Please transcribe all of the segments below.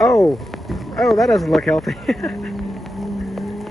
Oh, oh, that doesn't look healthy.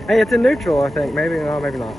Hey, it's in neutral, I think. Maybe, no, maybe not.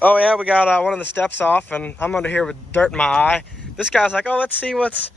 Oh yeah, we got one of the steps off, and I'm under here with dirt in my eye. This guy's like, oh, let's see what's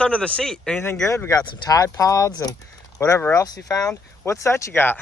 under the seat. Anything good? We got some Tide Pods and whatever else you found. What's that you got?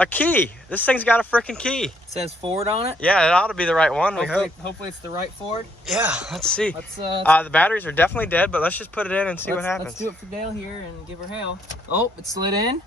A key. This thing's got a freaking key. It says Ford on it. Yeah, it ought to be the right one. Hopefully it's the right Ford. Yeah, let's see. The batteries are definitely dead, but let's just put it in and see what happens. Let's do it for Dale here and give her hell. Oh, it slid in.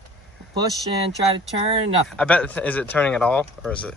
Push and try to turn. Nothing. I bet, is it turning at all? Or is it?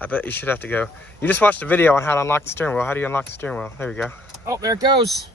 I bet you should have to go. You just watched a video on how to unlock the steering wheel. How do you unlock the steering wheel? There we go. Oh, there it goes.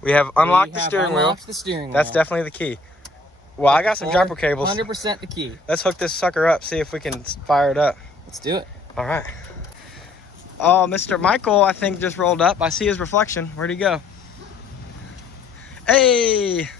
We have unlocked the steering wheel. That's definitely the key. Well, I got some jumper cables. 100% the key. Let's hook this sucker up, see if we can fire it up. Let's do it. All right. Oh, Mr. Michael, I think, just rolled up. I see his reflection. Where'd he go? Hey!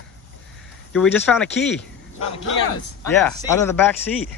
Dude, we just found a key. Found a key under the back seat.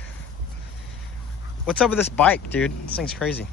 What's up with this bike, dude? This thing's crazy.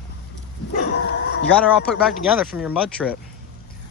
You got it all put back together from your mud trip.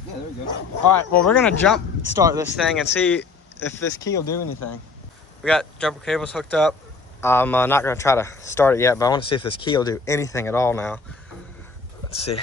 Yeah, there we go. All right, well, we're gonna jump start this thing and see if this key will do anything. We got jumper cables hooked up. I'm not gonna try to start it yet, but I wanna see if this key will do anything at all now. Let's see.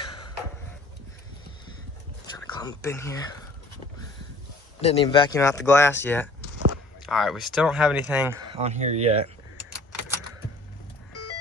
Trying to climb up in here. Didn't even vacuum out the glass yet. All right, we still don't have anything on here yet.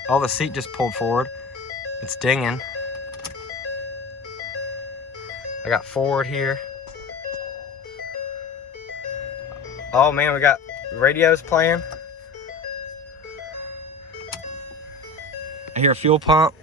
Oh, the seat just pulled forward. It's dinging. I got forward here. Oh man, we got radios playing. I hear a fuel pump.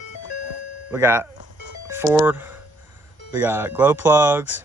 We got Ford. We got glow plugs.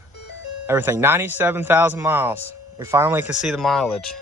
Everything. 97,000 miles. We finally can see the mileage.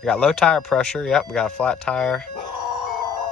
We got low tire pressure. Yep, we got a flat tire.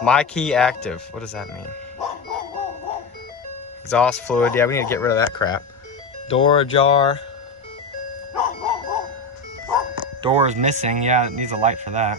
My key active. What does that mean? Exhaust fluid. Yeah, we need to get rid of that crap. Door ajar. Door is missing. Yeah, it needs a light for that.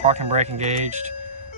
Parking brake engaged.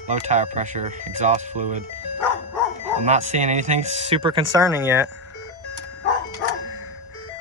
Low tire pressure. Exhaust fluid. I'm not seeing anything super concerning yet.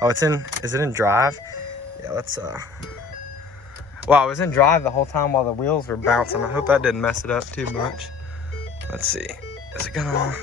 Oh, it's in. Is it in drive? Yeah, let's wow, it was in drive the whole time while the wheels were bouncing. I hope that didn't mess it up too much. Let's see. Is it gonna...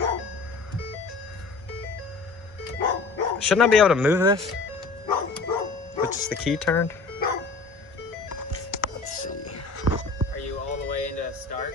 Shouldn't I be able to move this? With just the key turned? Let's see. Are you all the way into start?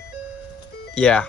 Yeah.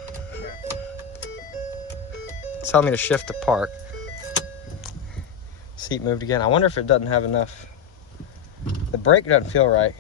It's telling me to shift to park. Seat moved again. I wonder if it doesn't have enough. The brake doesn't feel right.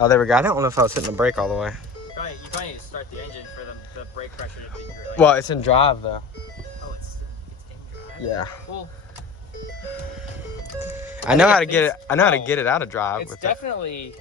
Oh, there we go. I don't know if I was hitting the brake all the way. You probably need to start the engine for the brake pressure to be right. Well, it's in drive though. Oh, it's in drive? Yeah. Well, I know how to get it. I know how to get it out of drive. It's definitely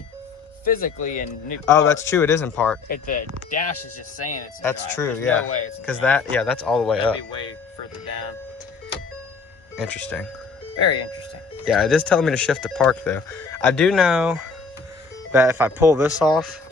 physically in new. Oh, that's true. It is in park. The dash is just saying it's in That's drive. true. There's yeah. No way it's in Because drive. that, yeah, that's all the way up. That'd be way further down. Interesting. Very interesting. Yeah, it is telling me to shift to park though. I do know that if I pull this off,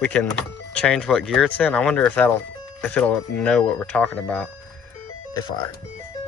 we can change what gear it's in. I wonder if it'll know what we're talking about if I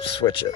switch it.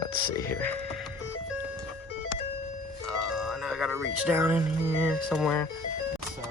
Let's see here. I know I gotta reach down in here somewhere. So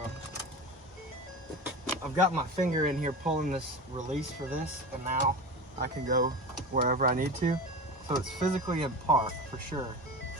I've got my finger in here pulling this release for this, and now I can go wherever I need to. So it's physically in park for sure,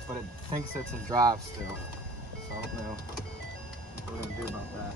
but it thinks it's in drive still. So I don't know what we're gonna do about that.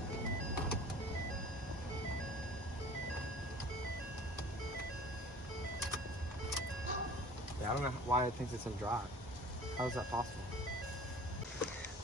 Yeah, I don't know why it thinks it's in drive. How is that possible?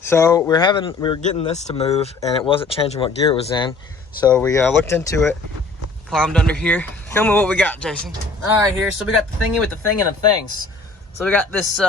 So we were getting this to move, and it wasn't changing what gear it was in. So we looked into it, climbed under here. Tell me what we got, Jason. All right, here. So we got the thingy with the thing and the things. So we got this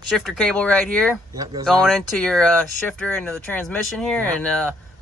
shifter cable right here, going into your shifter into the transmission here, and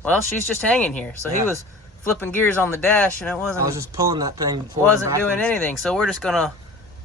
well, she's just hanging here. So he was flipping gears on the dash, and it wasn't. I was just pulling that thing. Wasn't doing anything. So we're just gonna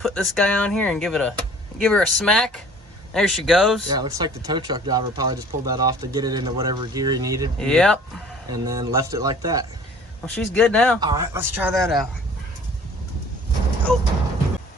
put this guy on here and give her a smack. There she goes. Yeah, it looks like the tow truck driver probably just pulled that off to get it into whatever gear he needed. Yep. And then left it like that. Well, she's good now. All right, let's try that out. Oh.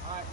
All right,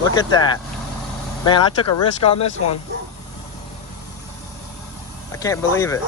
Look at that. Man, I took a risk on this one. I can't believe it.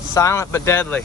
Silent but deadly.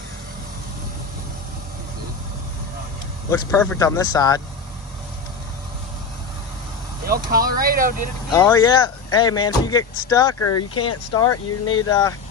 Looks perfect on this side. The old Colorado did it again. Oh yeah. Hey man, if you get stuck or you can't start, you need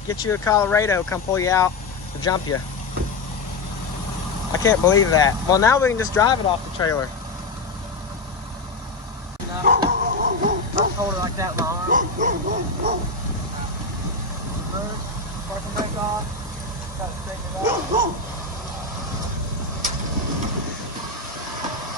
get you a Colorado, come pull you out or jump you. I can't believe that. Well, now we can just drive it off the trailer. I'll hold it like that in my arm. Parking brake off. Gotta straighten it out.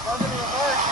Wasn't in reverse,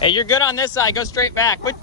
Hey, you're good on this side. Go straight back. Put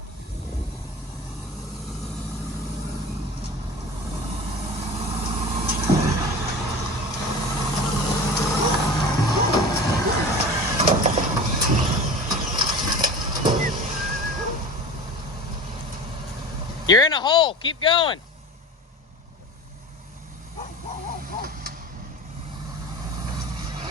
You're in a hole. Keep going.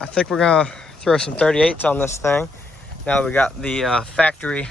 I think we're gonna throw some 38s on this thing. Now we got the factory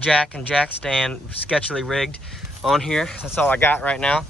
jack and jack stand sketchily rigged on here. That's all I got right now.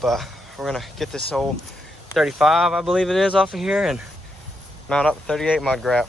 But we're gonna get this old 35, I believe it is, off of here and mount up the 38 mud grab.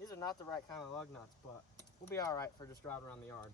These are not the right kind of lug nuts, but we'll be all right for just driving around the yard.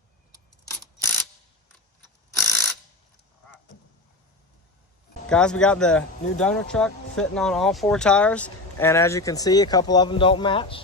Guys, we got the new donor truck fitting on all 4 tires, and as you can see, a couple of them don't match.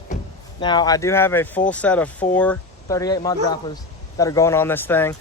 Now, I do have a full set of 4 38 mud grappers that are going on this thing,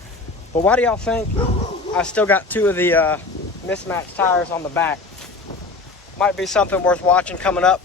but why do y'all think I still got 2 of the mismatched tires on the back? Might be something worth watching coming up.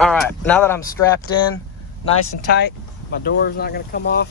All right, now that I'm strapped in nice and tight, my door is not gonna come off.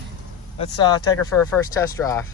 Let's take her for her first test drive.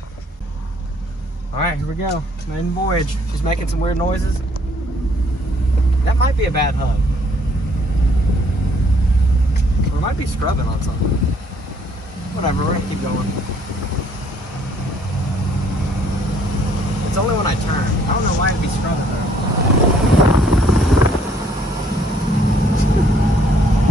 All right, here we go. Maiden voyage. She's making some weird noises. That might be a bad hug. Or it might be scrubbing on something. Whatever, we're gonna keep going. It's only when I turn. I don't know why it'd be scrubbing though.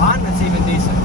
Alignment's even decent.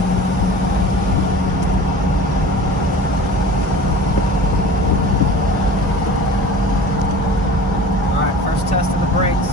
Alright, first test of the brakes.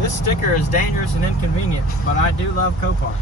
This sticker is dangerous and inconvenient, but I do love Copart.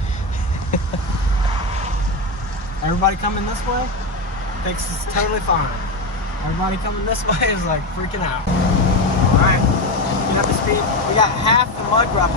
Everybody coming this way thinks it's totally fine. Everybody coming this way is like freaking out. Alright. Up to speed. We got half the mud grab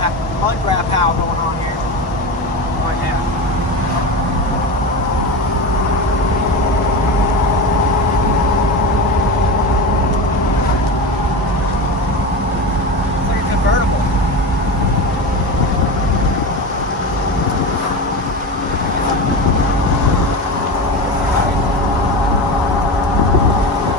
howl going on here. Right now.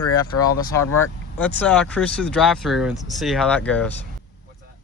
hungry after all this hard work. Let's cruise through the drive-thru and see how that goes. What's that?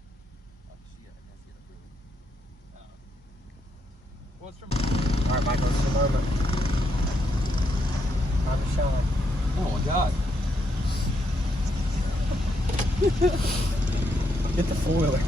All right, Michael, it's the moment. Time to shine. Oh my God. Get the foiler.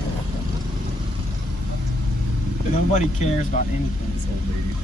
Nobody cares about anything. So baby.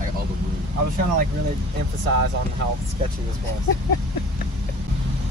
I got all the room. I was trying to like really emphasize on how sketchy this was.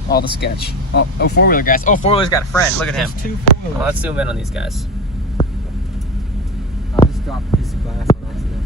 All the sketch. Oh, four-wheeler guys. Oh, four-wheeler's got a friend. Look at him. There's 2 four-wheelers. Well, let's zoom in on these guys. I just dropped a piece of glass on accident.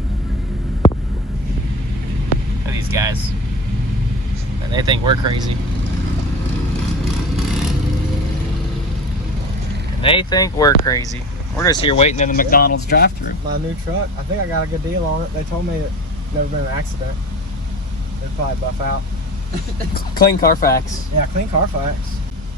Look at these guys. And they think we're crazy. And they think we're crazy. We're just here waiting in the McDonald's drive-thru. My new truck, I think I got a good deal on it. They told me that never been an accident. They'd probably buff out. Clean Carfax. Yeah, clean Carfax.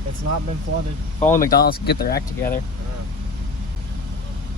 It's not been flooded. If only McDonald's could get their act together.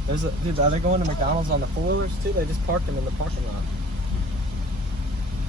Dude, are they going to McDonald's on the four-wheelers too? They just parked them in the parking lot.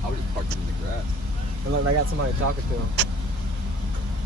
I would just park them in the grass. And look, they got somebody talking to them.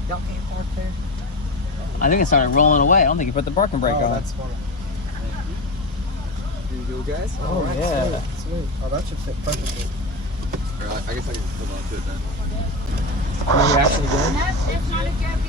Y'all can't park there. I think it started rolling away. I don't think you put the parking brake Oh, on. that's funny. You go, guys? Oh, right, yeah. Sweet. Oh, that should fit perfectly. Or I guess I can hold on to it then. Are you actually good? No, it's not a joke,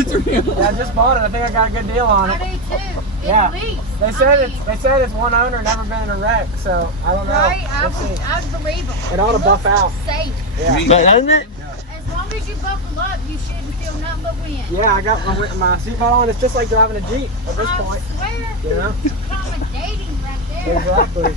It's real. Yeah, I just bought it. I think I got a good deal on it's real. it. I do too. Yeah. At least. They said it's one owner, never been in a wreck, so I don't know. Right? Let's see. I'd believe them. It ought to buff out. Safe. Yeah. Doesn't it? As long as you buckle up, you shouldn't feel nothing but wind. Yeah, I got my seatbelt on. It's just like driving a Jeep at this I point. swear. You know? Accommodating right there. Exactly.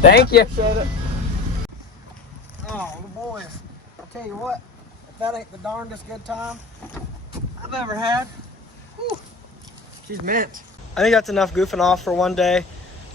Thank you. Appreciate it. Oh, the boys. I'll tell you what, if that ain't the darndest good time I've ever had. Whew. She's mint. I think that's enough goofing off for one day.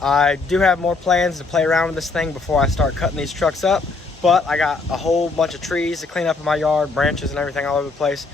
I do have more plans to play around with this thing before I start cutting these trucks up. But I got a whole bunch of trees to clean up in my yard, branches and everything all over the place.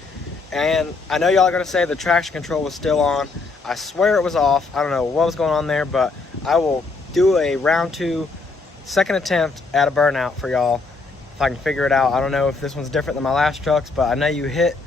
And I know y'all are gonna say the traction control was still on. I swear it was off. I don't know what was going on there, but I will do a round 2, second attempt at a burnout for y'all if I can figure it out. I don't know if this one's different than my last trucks, but I know you hit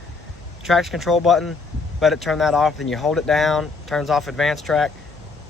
traction control button, let it turn that off, then you hold it down, turns off advanced track.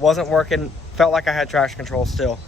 Wasn't working, felt like I had traction control still.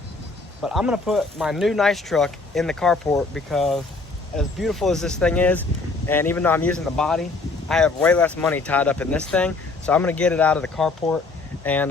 But I'm gonna put my new nice truck in the carport because as beautiful as this thing is, and even though I'm using the body, I have way less money tied up in this thing. So I'm gonna get it out of the carport and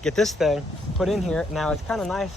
get this thing put in here. Now it's kind of nice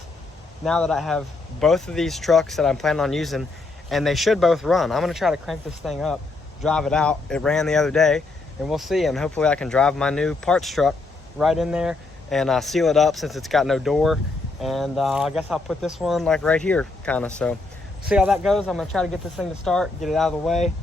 now that I have both of these trucks that I'm planning on using, and they should both run. I'm gonna try to crank this thing up, drive it out. It ran the other day, and we'll see. And hopefully I can drive my new parts truck right in there and seal it up since it's got no door. And I guess I'll put this one like right here, kind of. So see how that goes. I'm gonna try to get this thing to start, get it out of the way.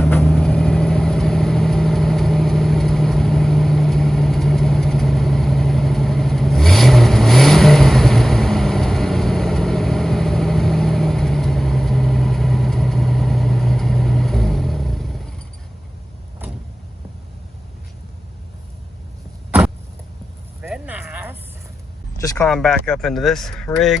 Just climbed back up into this rig.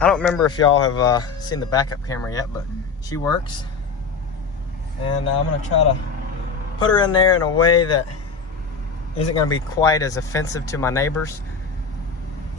I don't remember if y'all have seen the backup camera yet, but she works. And I'm gonna try to put her in there in a way that isn't gonna be quite as offensive to my neighbors.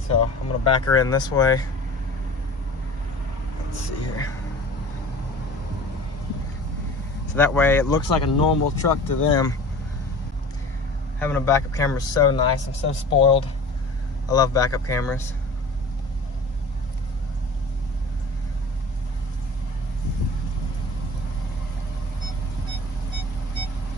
So I'm gonna back her in this way. Let's see here. So that way it looks like a normal truck to them. Having a backup camera is so nice. I'm so spoiled. I love backup cameras.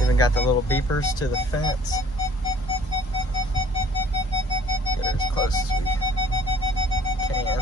Even got the little beepers to the fence. Get her as close as we can.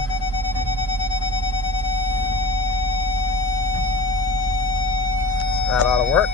That ought to work.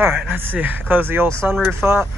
All right, let's see. Close the old sunroof up.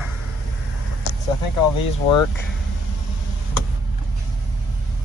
So I think all these work.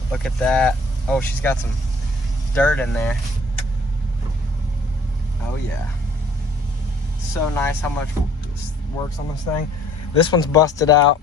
Look at that. Oh, she's got some dirt in there. Oh yeah. So nice how much this works on this thing. This one's busted out.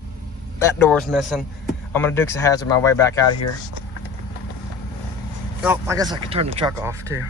That door's missing. I'm gonna Dukes of Hazzard my way back out of here. Oh, I guess I could turn the truck off too.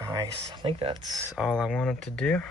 Nice. I think that's all I wanted to do.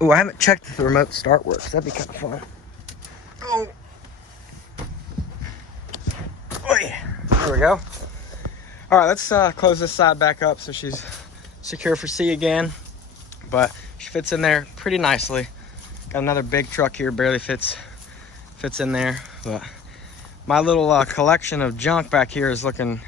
Oh, I haven't checked if the remote start works. That'd be kind of fun. Oh. Oh yeah. There we go. All right, let's close this side back up so she's secure for sea again. But she fits in there pretty nicely. Got another big truck here, barely fits in there. But my little collection of junk back here is looking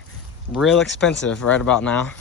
real expensive right about now.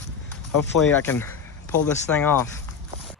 Hopefully I can pull this thing off.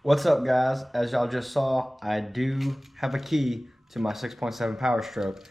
What's up, guys? As y'all just saw, I do have a key to my 6.7 Powerstroke,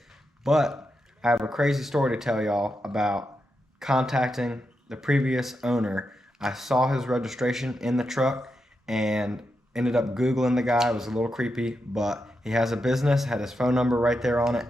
but I have a crazy story to tell y'all about contacting the previous owner. I saw his registration in the truck and ended up Googling the guy. It was a little creepy, but he has a business, had his phone number right there on it.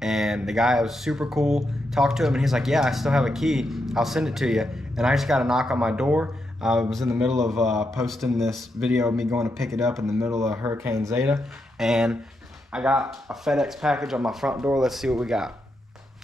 And the guy was super cool. Talked to him and he's like, yeah, I still have a key. I'll send it to you. And I just got a knock on my door. I was in the middle of posting this video of me going to pick it up in the middle of Hurricane Zeta. And I got a FedEx package on my front door. Let's see what we got.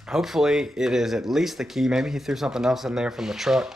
Hopefully it is at least the key. Maybe he threw something else in there from the truck.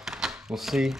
We'll see.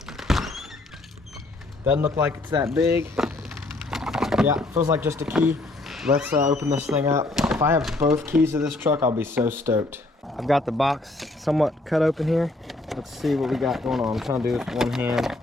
Doesn't look like it's that big. Yeah, feels like just a key. Let's open this thing up. If I have both keys to this truck, I'll be so stoked. I've got the box somewhat cut open here. Let's see what we got going on. I'm trying to do this with one hand.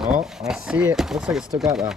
Oh, I see it. Looks like it's still got a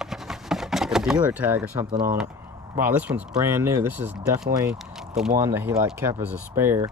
dealer tag or something on it. Wow, this one's brand new. This is definitely the one that he like kept as a spare.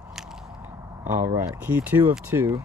All right, key 2 of 2.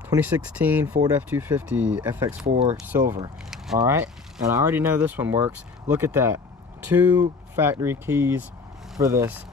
2016 Ford F250 FX4 silver. All right, and I already know this one works. Look at that. 2 factory keys for this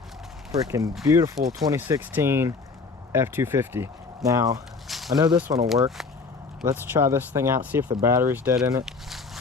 freaking beautiful 2016 F250. Now, I know this one will work. Let's try this thing out, see if the battery's dead in it.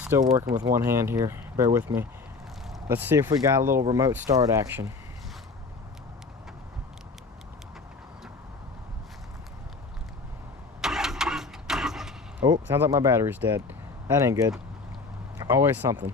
Still working with one hand here, bear with me. Let's see if we got a little remote start action. Oh, sounds like my battery's dead. That ain't good. Always something.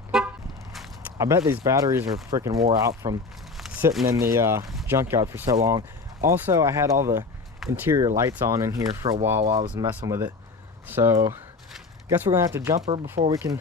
I bet these batteries are freaking wore out from sitting in the junkyard for so long. Also, I had all the interior lights on in here for a while I was messing with it. So, guess we're gonna have to jump her before we can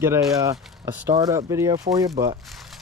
get a startup video for you. But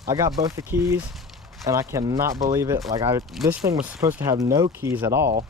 I got both the keys, and I cannot believe it. Like this thing was supposed to have no keys at all,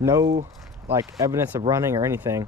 no like evidence of running or anything.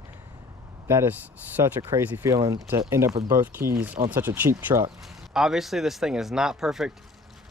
That is such a crazy feeling to end up with both keys on such a cheap truck. Obviously, this thing is not perfect.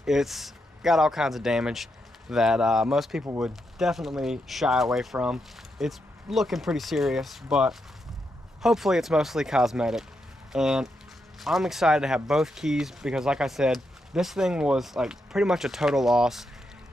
It's got all kinds of damage that most people would definitely shy away from. It's looking pretty serious, but hopefully it's mostly cosmetic. And I'm excited to have both keys because, like I said, this thing was like pretty much a total loss.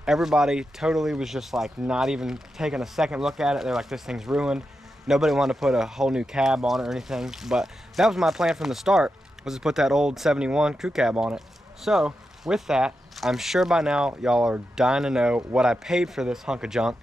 Everybody totally was just like not even taking a second look at it. They're like, this thing's ruined. Nobody wanted to put a whole new cab on it or anything, but that was my plan from the start, was to put that old 71 crew cab on it. So with that, I'm sure by now y'all are dying to know what I paid for this hunk of junk.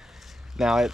Now it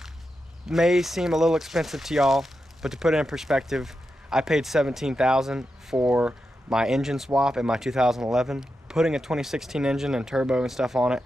may seem a little expensive to y'all, but to put it in perspective, I paid $17,000 for my engine swap in my 2011, putting a 2016 engine and turbo and stuff on it.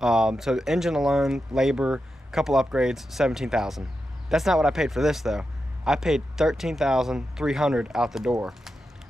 So engine alone, labor, couple upgrades, $17,000. That's not what I paid for this though. I paid $13,300 out the door.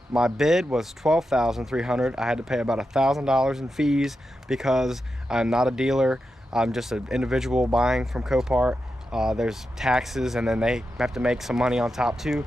My bid was $12,300. I had to pay about $1,000 in fees because I'm not a dealer. I'm just an individual buying from Copart. There's taxes, and then they have to make some money on top too.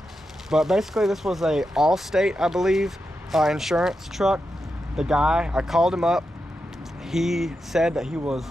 But basically this was a Allstate, I believe, insurance truck. The guy, I called him up. He said that he was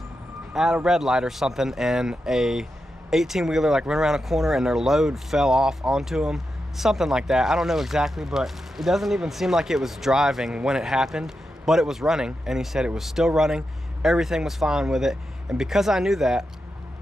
at a red light or something, and a 18-wheeler like went around a corner and their load fell off onto him, something like that. I don't know exactly, but it doesn't even seem like it was driving when it happened, but it was running, and he said it was still running. Everything was fine with it. And because I knew that,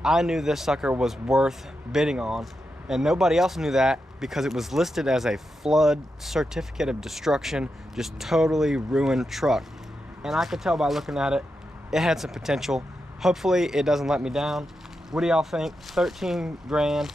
I knew this sucker was worth bidding on, and nobody else knew that because it was listed as a flood certificate of destruction, just totally ruined truck. And I could tell by looking at it, it had some potential. Hopefully it doesn't let me down. What do y'all think? 13 grand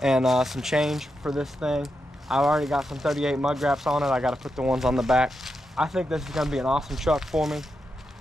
and some change for this thing. I already got some 38 mud wraps on it. I got to put the ones on the back. I think this is going to be an awesome truck for me,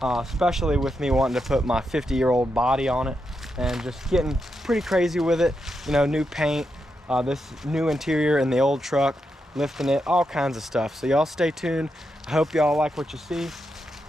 especially with me wanting to put my 50-year-old body on it and just getting pretty crazy with it. You know, new paint, this new interior in the old truck, lifting it, all kinds of stuff. So y'all stay tuned. I hope y'all like what you see.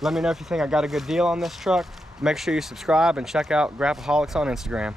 Let me know if you think I got a good deal on this truck. Make sure you subscribe and check out Grappaholics on Instagram.